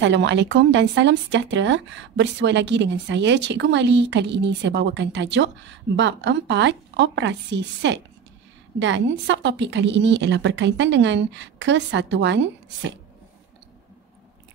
Assalamualaikum dan salam sejahtera. Bersua lagi dengan saya, Cikgu Mali. Kali ini saya bawakan tajuk Bab 4, Operasi Set. Dan subtopik kali ini ialah berkaitan dengan kesatuan set.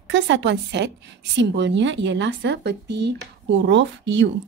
Kesatuan set, simbolnya ialah seperti huruf U.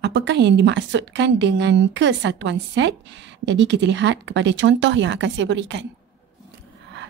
Apakah yang dimaksudkan dengan kesatuan set? Jadi kita lihat kepada contoh yang akan saya berikan.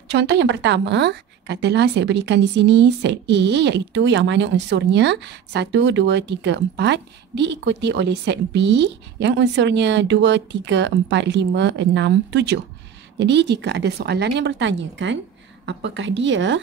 Contoh yang pertama, katalah saya berikan di sini set A, iaitu yang mana unsurnya 1, 2, 3, 4 diikuti oleh set B yang unsurnya 2, 3, 4, 5, 6, 7. Jadi jika ada soalan yang bertanyakan, apakah dia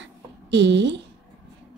A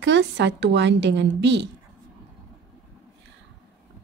kesatuan dengan B?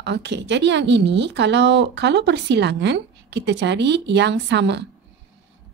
Okey, jadi yang ini kalau persilangan kita cari yang sama.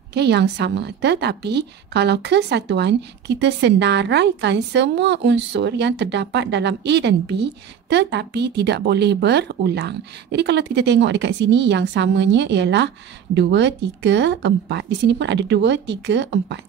Okey, yang sama. Tetapi kalau kesatuan, kita senaraikan semua unsur yang terdapat dalam A dan B tetapi tidak boleh berulang. Jadi kalau kita tengok dekat sini, yang samanya ialah 2, 3, 4. Di sini pun ada 2, 3, 4.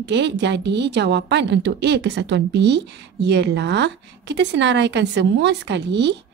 Okey, jadi jawapan untuk A kesatuan B ialah kita senaraikan semua sekali.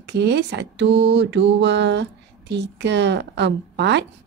Okey, 1, 2, 3, 4.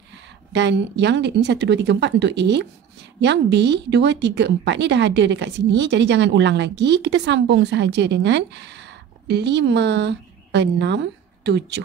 Dan yang ini 1, 2, 3, 4 untuk A. Yang B, 2, 3, 4 ni dah ada dekat sini. Jadi jangan ulang lagi. Kita sambung sahaja dengan 5, 6, 7.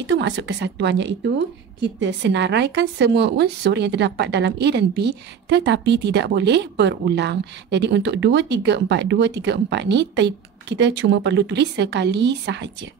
Itu maksud kesatuan, iaitu kita senaraikan semua unsur yang terdapat dalam A dan B tetapi tidak boleh berulang. Jadi untuk 2, 3, 4, 2, 3, 4 ni kita cuma perlu tulis sekali sahaja.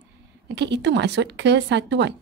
Okey, itu maksud kesatuan.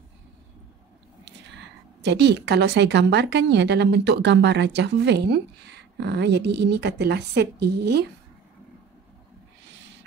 Jadi, kalau saya gambarkannya dalam bentuk gambar rajah Venn, jadi ini katalah set A.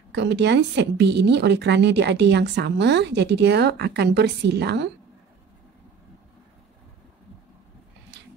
Kemudian set B ini oleh kerana dia ada yang sama, jadi dia akan bersilang.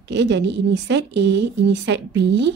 Okey, jadi ini set A, ini set B.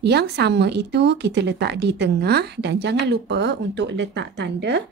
Yang sama itu kita letak di tengah dan jangan lupa untuk letak tanda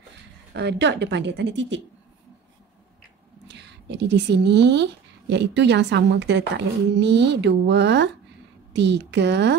dot depan dia, tanda titik. Jadi di sini, iaitu yang sama kita letak yang ini 2, 3,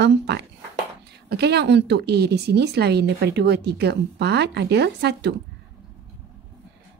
4. Okey, yang untuk A di sini selain daripada 2, 3, 4 ada 1.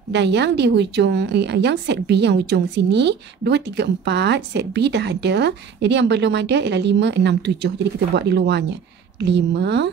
Dan yang di hujung, yang set B yang hujung sini 2, 3, 4, set B dah ada. Jadi yang belum ada ialah 5, 6, 7. Jadi kita buat di luarnya 5,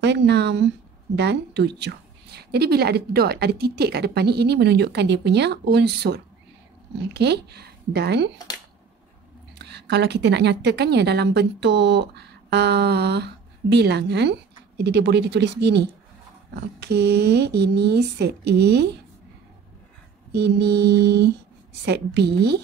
6 dan 7. Jadi bila ada dot, ada titik kat depan ni, ini menunjukkan dia punya unsur. Okey, dan kalau kita nak nyatakannya dalam bentuk bilangan, jadi dia boleh ditulis begini. Okey, ini set A, ini set B.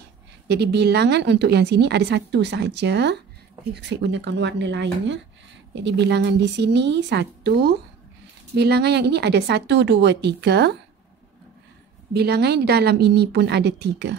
Jadi bilangan untuk yang sini ada 1 sahaja. Saya gunakan warna lain ya. Jadi bilangan di sini 1. Bilangan yang ini ada 1, 2, 3. Bilangan yang di dalam ini pun ada 3.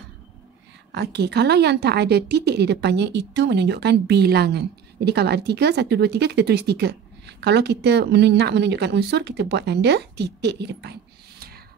Okey, kalau yang tak ada titik di depannya, itu menunjukkan bilangan. Jadi kalau ada 3, 1, 2, 3, kita tulis 3. Kalau kita nak menunjukkan unsur, kita buat tanda titik di depan.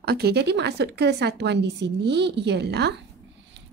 Okey, jadi maksud kesatuan di sini ialah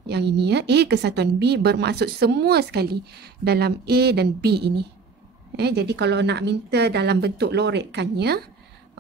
yang ini ya, A kesatuan B bermaksud semua sekali dalam A dan B ini. Jadi kalau nak minta dalam bentuk lorekkannya,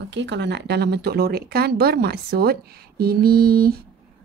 okey, kalau nak dalam bentuk lorekkan bermaksud ini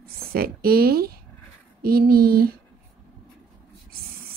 set A, ini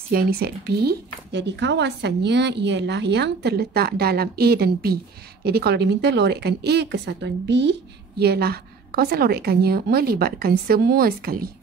yang ini set B. Jadi kawasannya ialah yang terletak dalam A dan B. Jadi kalau diminta lorekkan A kesatuan B, ialah kawasan lorekkannya melibatkan semua sekali.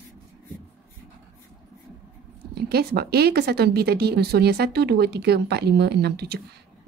Okey, sebab A kesatuan B tadi unsurnya 1, 2, 3, 4, 5, 6, 7.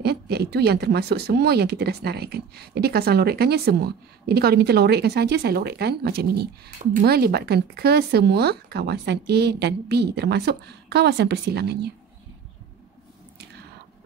Iaitu yang termasuk semua yang kita dah senaraikan. Jadi kawasan lorekkannya semua. Jadi kalau diminta lorekkan saja, saya lorekkan macam ini. Melibatkan ke semua kawasan A dan B, termasuk kawasan persilangannya.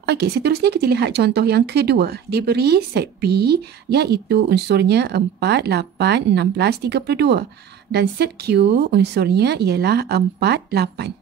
Okey, seterusnya kita lihat contoh yang kedua. Diberi set B, iaitu unsurnya 4, 8, 16, 32. Dan set Q unsurnya ialah 4, 8.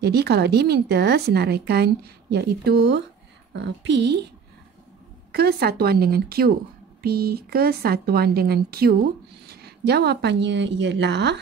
Jadi kalau diminta senaraikan iaitu P kesatuan dengan Q. P kesatuan dengan Q. Jawapannya ialah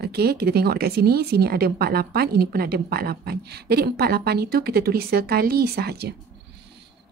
Okey, kita tengok dekat sini. Sini ada 48, ini pun ada 48. Jadi 48 itu kita tulis sekali sahaja.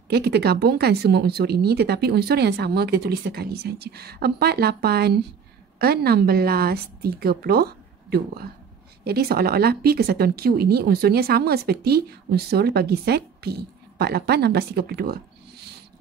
Okey, kita gabungkan semua unsur ini tetapi unsur yang sama kita tulis sekali saja. 48, 16, 32. Jadi seolah-olah P kesatuan Q ini unsurnya sama seperti unsur bagi set P. 48, 16, 32.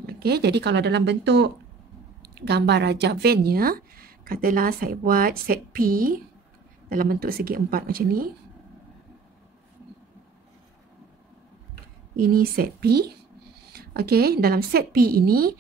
Okey, jadi kalau dalam bentuk gambar rajah Venn-nya, katalah saya buat set P dalam bentuk segi 4 macam ni. Ini set P. Okey, dalam set P ini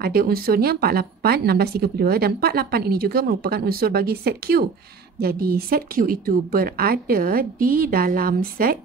ada unsurnya 48, 16, 32 dan 48 ini juga merupakan unsur bagi set Q. Jadi set Q itu berada di dalam set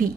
P.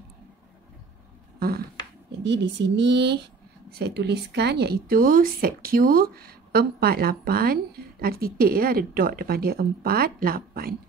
Jadi di sini saya tuliskan iaitu set Q 48, ada titik ya, ada dot depan dia, 48.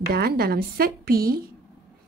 Dan dalam set P,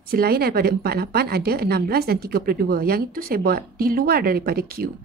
selain daripada 48 ada 16 dan 32. Yang itu saya buat di luar daripada Q.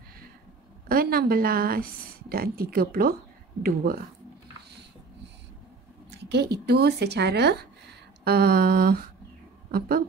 16 dan 32. Okey, itu secara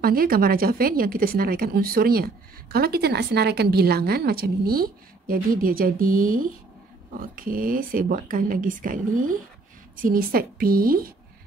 panggil gambar rajah Venn yang kita senaraikan unsurnya. Kalau kita nak senaraikan bilangan macam ini, jadi dia jadi, okey, saya buatkan lagi sekali. Sini set P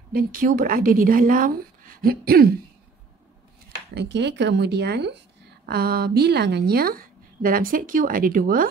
dan Q berada di dalam. Okey, kemudian bilangannya dalam set Q ada 2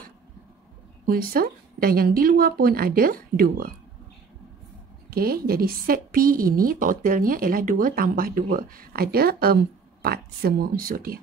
unsur dan yang di luar pun ada 2. Okey, jadi set P ini totalnya ialah 2 tambah 2. Ada 4 semua unsur dia.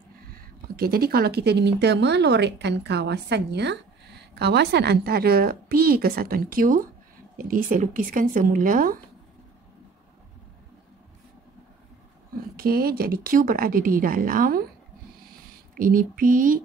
Okey, jadi kalau kita diminta melorekkan kawasannya, kawasan antara P kesatuan Q, jadi saya lukiskan semula. Okey, jadi Q berada di dalam. Ini P,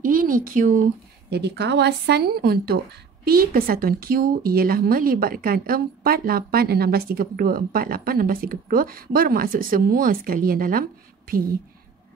ini Q. Jadi kawasan untuk P kesatuan Q ialah melibatkan 48, 16, 32, 48, 16, 32 bermaksud semua sekalian dalam P.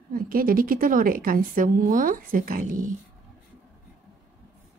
Okey, jadi kita lorekkan semua sekali.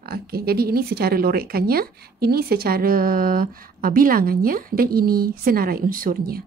Okey, jadi ini secara lorekkannya, ini secara bilangannya dan ini senarai unsurnya.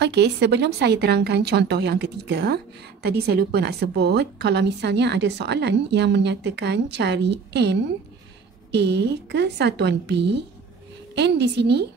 Okey, sebelum saya terangkan contoh yang ketiga, tadi saya lupa nak sebut, kalau misalnya ada soalan yang menyatakan cari N A kesatuan P, N di sini,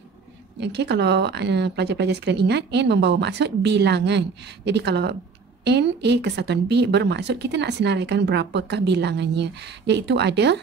okey, kalau pelajar-pelajar sekalian ingat, N membawa maksud bilangan. Jadi kalau N A kesatuan B bermaksud kita nak senaraikan berapakah bilangannya, iaitu ada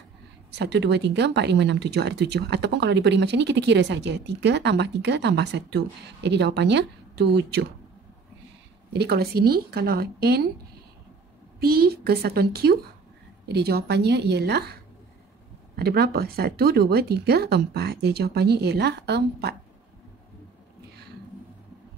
1, 2, 3, 4, 5, 6, 7, ada 7. Ataupun kalau diberi macam ni, kita kira saja 3 tambah 3 tambah 1. Jadi jawapannya 7. Jadi kalau sini, kalau N P kesatuan Q, jadi jawapannya ialah ada berapa? 1, 2, 3, 4. Jadi jawapannya ialah 4.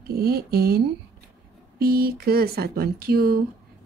Okey, N P kesatuan Q,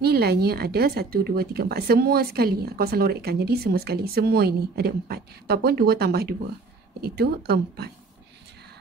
nilainya ada 1, 2, 3, 4. Semua sekali. Kawasan lorekkan. Jadi semua sekali. Semua ini ada 4. Ataupun 2 tambah 2. Iaitu 4.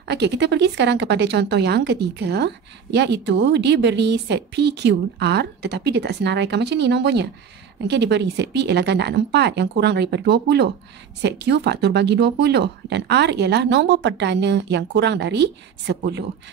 Okey, kita pergi sekarang kepada contoh yang ketiga. Iaitu diberi set PQR. Tetapi dia tak senaraikan macam ni nombornya. Okey, diberi set P ialah gandaan 4 yang kurang daripada 20. Set Q faktor bagi 20. Dan R ialah nombor perdana yang kurang dari 10.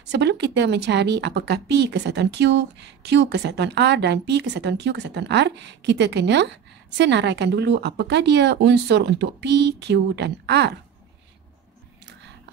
Sebelum kita mencari apakah P kesatuan Q, Q kesatuan R dan P kesatuan Q kesatuan R, kita kena senaraikan dulu apakah dia unsur untuk P, Q dan R.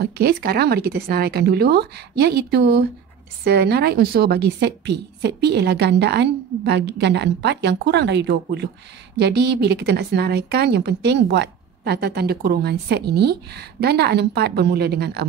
Okey, sekarang mari kita senaraikan dulu, iaitu senarai unsur bagi set P. Set P ialah gandaan 4 yang kurang dari 20. Jadi bila kita nak senaraikan, yang penting buat tanda kurungan set ini. Gandaan 4 bermula dengan 4,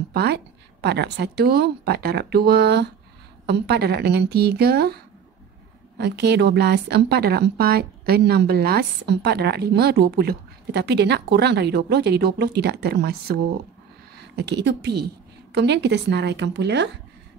4 darab 1, 4 darab 2, 4 darab dengan 3. Okey, 12, 4 darab 4, 16, 4 darab 5, 20. Tetapi dia nak kurang dari 20, jadi 20 tidak termasuk. Okey, itu P. Kemudian kita senaraikan pula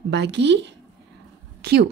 bagi Q.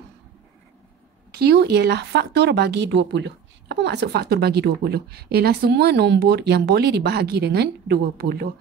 Q ialah faktor bagi 20. Apa maksud faktor bagi 20? Ialah semua nombor yang boleh dibahagi dengan 20.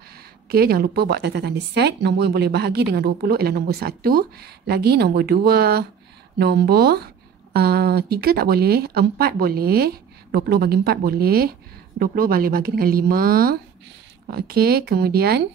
Okey, jangan lupa buat tanda set. Nombor yang boleh bahagi dengan 20 ialah nombor 1. Lagi nombor 2. Nombor 3 tak boleh. 4 boleh. 20 bagi 4 boleh. 20 boleh bagi dengan 5. Okey, kemudian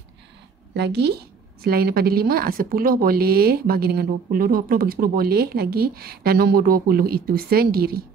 lagi Selain daripada 5, 10 boleh bagi dengan 20. 20 bagi 10 boleh lagi. Dan nombor 20 itu sendiri.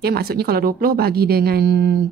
Okay, maksudnya kalau 20 bagi dengan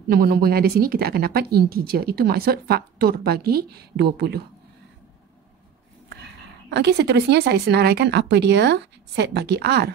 nombor-nombor yang ada sini, kita akan dapat integer. Itu maksud faktor bagi 20. Okey, seterusnya saya senaraikan apa dia set bagi R.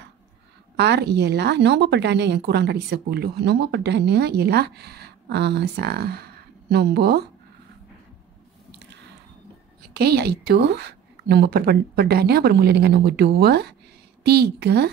R ialah nombor perdana yang kurang dari 10. Nombor perdana ialah nombor iaitu nombor perdana bermula dengan nombor 2, 3,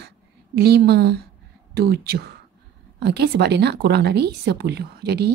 5, 7. Okey, sebab dia nak kurang dari 10. Jadi,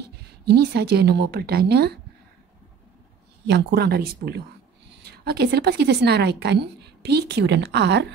ini saja nombor perdana yang kurang dari 10. Okey, selepas kita senaraikan P, Q dan R,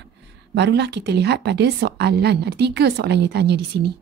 barulah kita lihat pada soalan. Ada 3 soalan yang tanya di sini.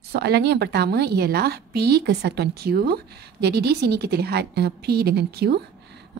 Soalannya yang pertama ialah P ke satuan Q. Jadi di sini kita lihat P dengan Q.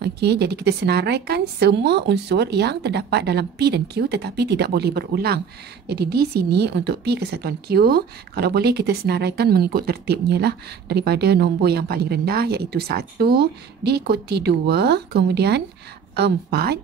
Okey, jadi kita senaraikan semua unsur yang terdapat dalam P dan Q tetapi tidak boleh berulang. Jadi di sini untuk P ke satuan Q, kalau boleh kita senaraikan mengikut tertibnya lah. Daripada nombor yang paling rendah iaitu 1, diikuti 2, kemudian 4.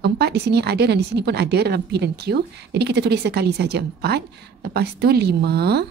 4 di sini ada dan di sini pun ada dalam P dan Q. Jadi kita tulis sekali saja 4. Lepas tu 5.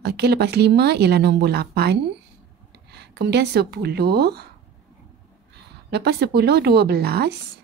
Okey, lepas 5 ialah nombor 8. Kemudian 10. Lepas 10, 12.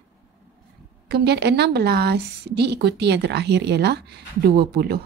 Kemudian 16. Diikuti yang terakhir ialah 20.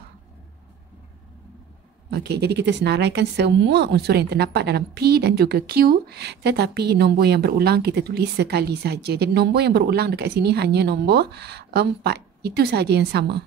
Okey, jadi kita senaraikan semua unsur yang terdapat dalam P dan juga Q. Tetapi nombor yang berulang kita tulis sekali saja. Jadi nombor yang berulang dekat sini hanya nombor 4. Itu saja yang sama.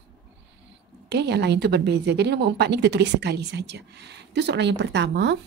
Okay, yang lain tu berbeza. Jadi nombor 4 ni kita tulis sekali saja. Itu soalan yang pertama.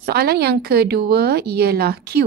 Soalan yang kedua ialah Q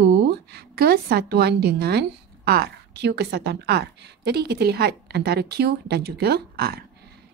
kesatuan dengan R. Q kesatuan R. Jadi kita lihat antara Q dan juga R.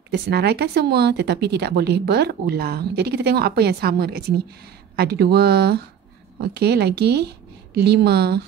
Kita senaraikan semua tetapi tidak boleh berulang. Jadi kita tengok apa yang sama dekat sini. Ada 2. Okey, lagi 5.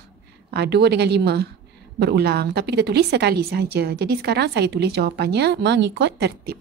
2 dengan 5. Berulang, tapi kita tulis sekali saja. Jadi sekarang saya tulis jawapannya mengikut tertib.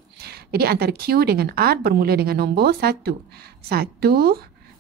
Jadi antara Q dengan R bermula dengan nombor 1. 1,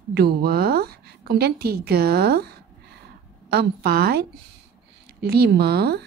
2, kemudian 3, 4, 5,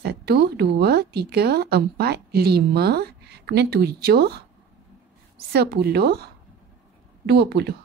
1, 2, 3, 4, 5, kemudian 7, 10, 20.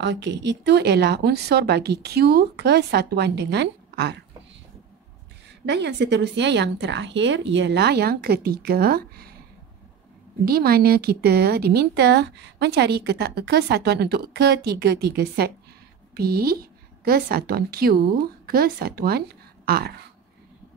Okey, itu ialah unsur bagi Q kesatuan dengan R. Dan yang seterusnya, yang terakhir ialah yang ketiga, di mana kita diminta mencari kesatuan untuk ketiga-tiga set P kesatuan Q kesatuan R.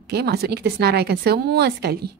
Okey, maksudnya kita senaraikan semua sekali.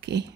Okey.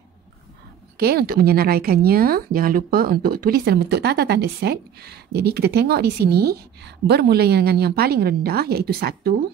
Okey, untuk menyenaraikannya, jangan lupa untuk tulis dalam bentuk tanda-tanda set. Jadi kita tengok di sini, bermula dengan yang paling rendah iaitu 1.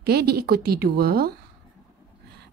Okey, diikuti 2.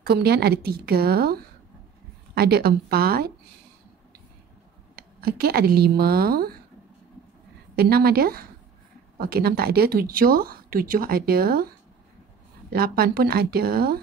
Kemudian ada 3. Ada 4. Okey, ada 5. 6 ada? Okey, 6 tak ada. 7. 7 ada. 8 pun ada.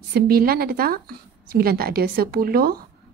9 ada tak? 9 tak ada. 10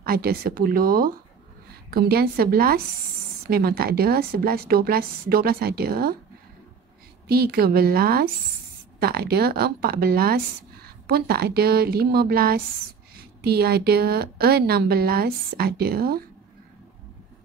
ada 10. Kemudian 11 memang tak ada. 11, 12 ada. 13 tak ada. 14 pun tak ada. 15 tiada. 16 ada.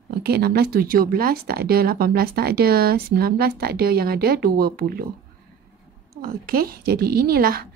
Okey, 16, 17 tak ada. 18 tak ada. 19 tak ada. Yang ada 20. Okey, jadi inilah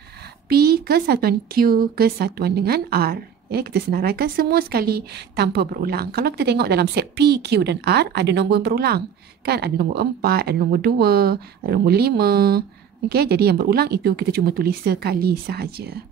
P kesatuan Q kesatuan dengan R. Ya, kita senaraikan semua sekali tanpa berulang. Kalau kita tengok dalam set P, Q dan R, ada nombor yang berulang. Kan? Ada nombor 4, ada nombor 2, ada nombor 5. Okey, jadi yang berulang itu kita cuma tulis sekali sahaja.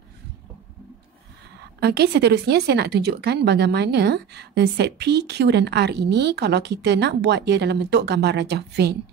Okey, seterusnya saya nak tunjukkan bagaimana set P, Q dan R ini kalau kita nak buat dia dalam bentuk gambar rajah Venn.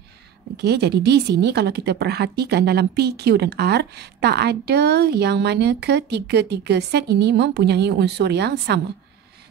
Okey, jadi di sini kalau kita perhatikan dalam P, Q dan R, tak ada yang mana ketiga-tiga set ini mempunyai unsur yang sama.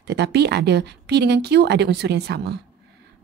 Tetapi ada P dengan Q ada unsur yang sama.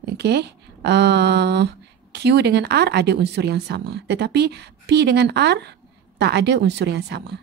Okey, Q dengan R ada unsur yang sama. Tetapi P dengan R tak ada unsur yang sama.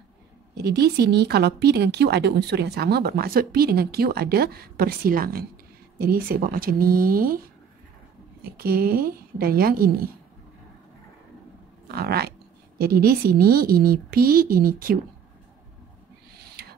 Jadi di sini kalau P dengan Q ada unsur yang sama, bermaksud P dengan Q ada persilangan. Jadi saya buat macam ni. Okey, dan yang ini. Alright. Jadi di sini ini P, ini Q.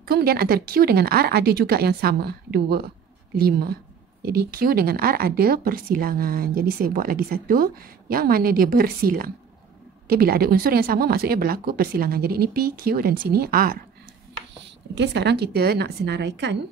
Kemudian antara Q dengan R ada juga yang sama, 2, 5. Jadi Q dengan R ada persilangan. Jadi saya buat lagi satu yang mana dia bersilang. Okay, bila ada unsur yang sama maksudnya berlaku persilangan. Jadi ini P, Q dan sini R. Okay, sekarang kita nak senaraikan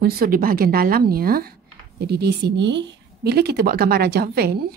unsur di bahagian dalamnya. Jadi di sini, bila kita buat gambar rajah Venn,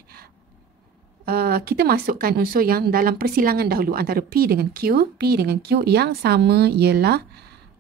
kita masukkan unsur yang dalam persilangan dahulu antara P dengan Q. P dengan Q yang sama ialah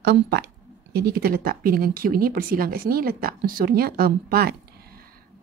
4. Jadi kita letak P dengan Q ini persilang kat sini, letak unsurnya 4.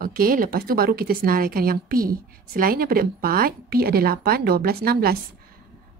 Okey, lepas tu baru kita senaraikan yang P. Selain daripada 4, P ada 8, 12, 16.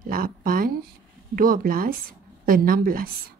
8, 12, 16.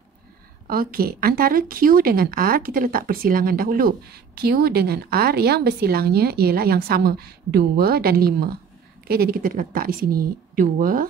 Okey, antara Q dengan R kita letak persilangan dahulu. Q dengan R yang bersilangnya ialah yang sama, 2 dan 5. Okey, jadi kita letak di sini 2,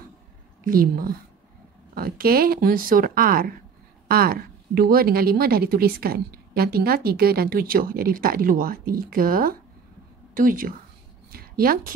5. Okey, unsur R. R, 2 dengan 5 dah dituliskan. Yang tinggal 3 dan 7. Jadi letak di luar. 3, 7. Yang Q,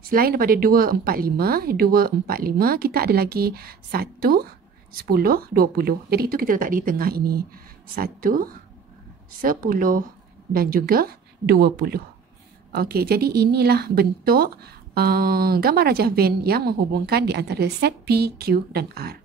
selain daripada 2, 4, 5. 2, 4, 5. Kita ada lagi 1, 10, 20. Jadi itu kita letak di tengah ini. 1, 10 dan juga 20. Okey, jadi inilah bentuk gambar rajah Venn yang menghubungkan di antara set P, Q dan R.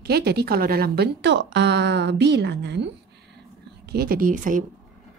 Okey, jadi kalau dalam bentuk bilangan, okey, jadi saya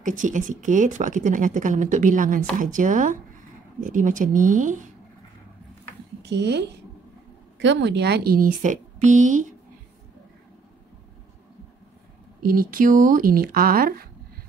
kecilkan sikit sebab kita nak nyatakan dalam bentuk bilangan sahaja. Jadi macam ni. Okey. Kemudian ini set P, ini Q, ini R.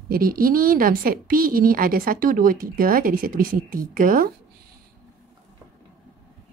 Jadi ini dalam set P ini ada 1, 2, 3. Jadi saya tulis ni 3.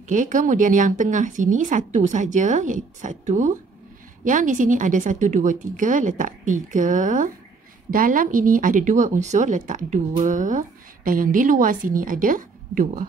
Okey, kemudian yang tengah sini 1 saja, iaitu 1. Yang di sini ada 1, 2, 3, letak 3. Dalam ini ada 2 unsur, letak 2. Dan yang di luar sini ada 2.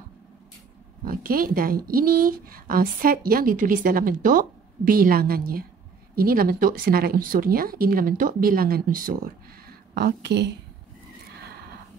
Okey, dan ini set yang ditulis dalam bentuk bilangannya. Ini dalam bentuk senarai unsurnya, ini dalam bentuk bilangan unsur. Okey.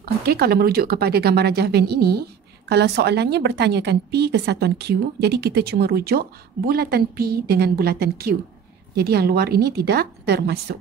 Okey, kalau merujuk kepada gambar rajah Venn ini, kalau soalannya bertanyakan P kesatuan Q, jadi kita cuma rujuk bulatan P dengan bulatan Q. Jadi yang luar ini tidak termasuk.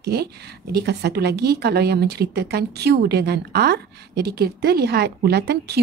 Okey. Jadi satu lagi, kalau yang menceritakan Q dengan R, jadi kita lihat bulatan Q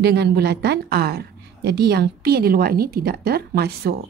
dengan bulatan R. Jadi yang P yang di luar ini tidak termasuk.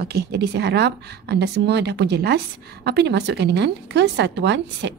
Okey, jadi saya harap anda semua dah pun jelas apa yang dimaksudkan dengan kesatuan set.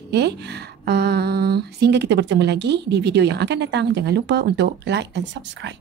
Okey. Sehingga kita bertemu lagi di video yang akan datang. Jangan lupa untuk like dan subscribe.